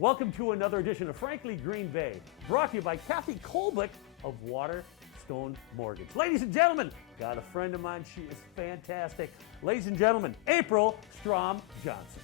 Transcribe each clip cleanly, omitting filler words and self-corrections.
Welcome to another edition of Frankly Green Bay, brought to you by Kathy Kolbick of Waterstone Mortgage. Ladies and gentlemen, got a friend of mine. She is fantastic. Ladies and gentlemen, April Strom-Johnson.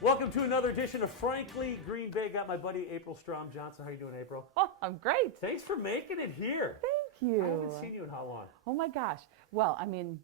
Welcome to another edition of Frankly Green Bay. Got my buddy April Strom-Johnson. How you doing, April? Oh, I'm great. Thanks for making it here. Thank you. I haven't seen you in how long? Oh my gosh. Well, I mean,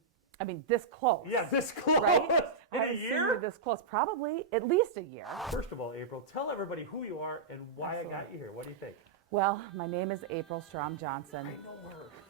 this close. Yeah, this close. Right? In I a haven't seen year? you this close, probably at least a year. First of all, April, tell everybody who you are and why I got you here. What do you think? Well, my name is April Strom-Johnson.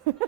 I know her.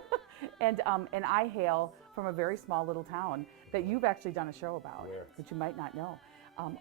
And I hail from a very small little town that you've actually done a show about. Where? That you might not know.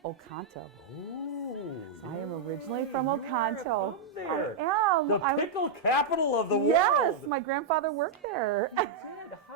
Oconto. Ooh, I am originally from Oconto. From there. I am. The pickle capital of the Yes, world. my grandfather worked there. How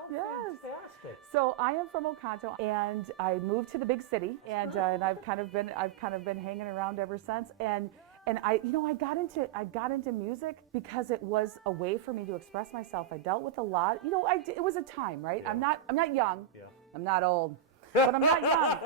Yes. fantastic. So I am from Oconto, and I moved to the big city, and I've kind of been hanging around ever since. And I got into music because it was a way for me to express myself. I dealt with a lot. It was a time, right? Yeah. I'm not young. Yeah. I'm not old. But I'm not young.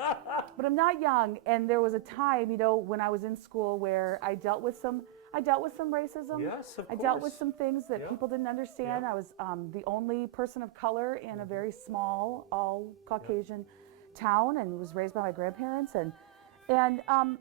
But I'm not young, and there was a time, when I was in school where I dealt with some racism. Yes, of I dealt course. with some things that Yeah. people didn't understand. Yeah. I was the only person of color in a very small, all Caucasian town, and was raised by my grandparents, and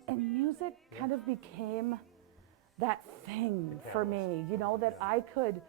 music kind of became that thing for me, that I could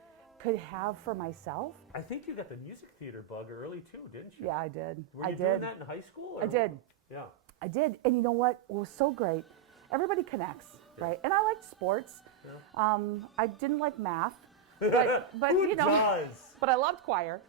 have for myself. I think you got the music theater bug early too, didn't you? Yeah, I did. Were you I doing did. that in high school? Or I did. Yeah. I did. And you know what? It was so great. Everybody connects, right? And I liked sports. Yeah. I didn't like math, but Who does? But I loved choir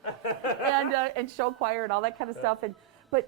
and show choir and all that kind of stuff. And but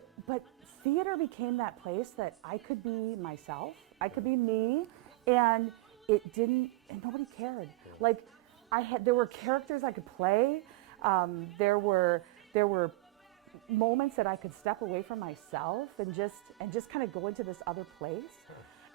theater became that place that I could be myself. I could be me, and nobody cared. Like there were characters I could play. There were moments that I could step away from myself and just kind of go into this other place,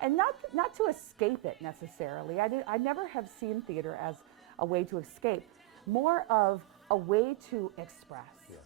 and not to escape it necessarily. I never have seen theater as a way to escape, more of a way to express. Yeah.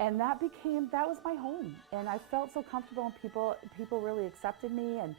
And that was my home, and I felt so comfortable, and people really accepted me, and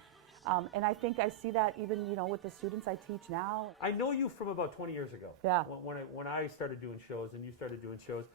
I think I see that even with the students I teach now. I know you from about 20 years ago. Yeah. When I started doing shows and you started doing shows.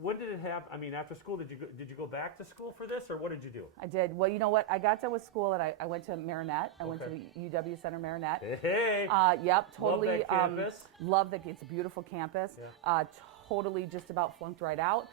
When did it happen? I mean, after school, did you go back to school for this, or what did you do? I did. Well, you know what? I got done with school, and I went to Marinette. I went to Okay. the UW Center Marinette. Hey. Yep, totally. Love that campus. Love that. It's a beautiful campus. Yeah. Totally, just about flunked right out.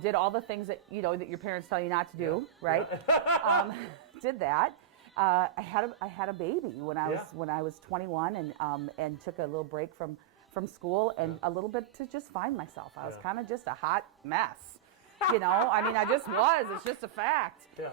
Did all the things that that your parents tell you not to do, Yeah. right? Yeah. Did that. I had a baby when I was 21, and took a little break from school and a little bit to just find myself. I was kind of just a hot mess, I mean, I just was. It's just a fact. Yeah.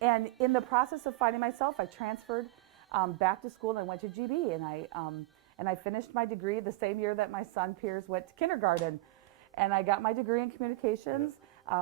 And in the process of finding myself, I transferred back to school, and I went to GB, and I finished my degree the same year that my son Piers went to kindergarten. And I got my degree in communications,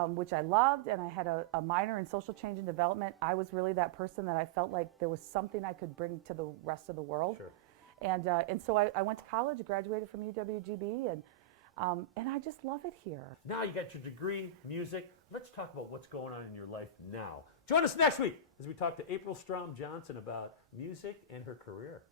which I loved, and I had a minor in social change and development. I was really that person that I felt like there was something I could bring to the rest of the world. Sure. And so I went to college, graduated from UWGB, and I just love it here. Now you got your degree, music. Let's talk about what's going on in your life now. Join us next week as we talk to April Strom-Johnson about music and her career.